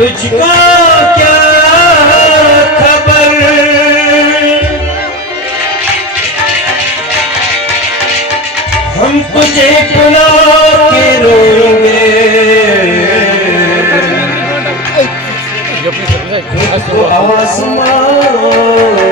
तुझको क्या खबर, हम तुझे बुला के रोएंगे, तुझको आसमान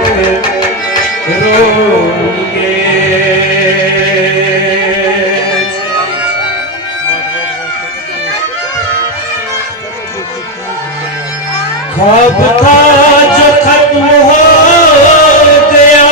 पे रोएंगे। ख्वाब था जो खत्म हो गया,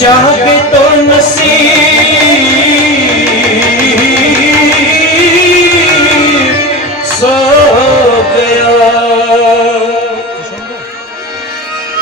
जागे तो नसीब सो गया।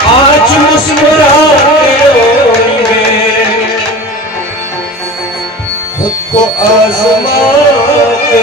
आज मुस्कुरा के रोएंगे, खुद को आज़मा के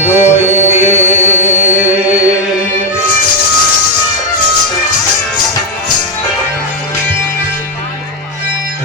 रोएंगे।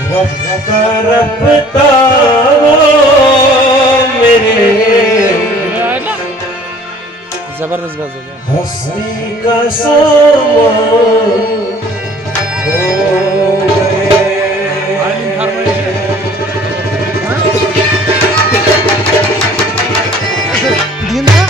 रफ्ता रफ्ता मेरे जबरदस्त बात हो गया। हस्ती का सामान हो गए।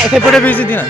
ऐसे पड़े भेज दी ना।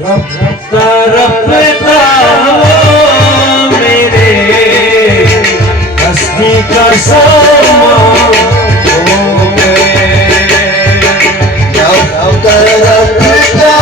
रफ्ता रफ्ता मेरे हस्ती का सामान हो गए। रफ्ता रफ्ता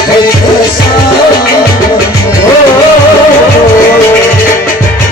हस्ती कसम ओ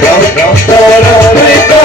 रब्ता रब्ता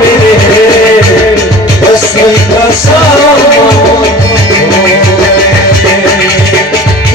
मेरे हस्ती कसम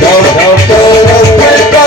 रब्ता रब्ता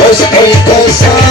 हस्ती कसम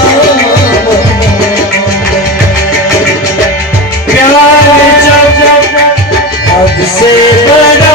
हद से बड़ा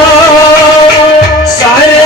सारे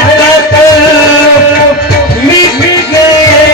तक मिट गए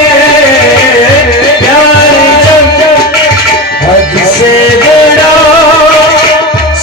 प्यार जब हद से बड़ा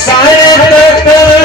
सारे तक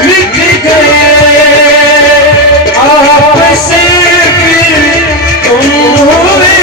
मिट गए आपसे फिर तुम हुए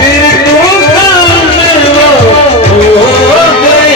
फिर तुम हो गए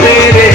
मेरे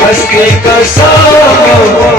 हस्ती कसम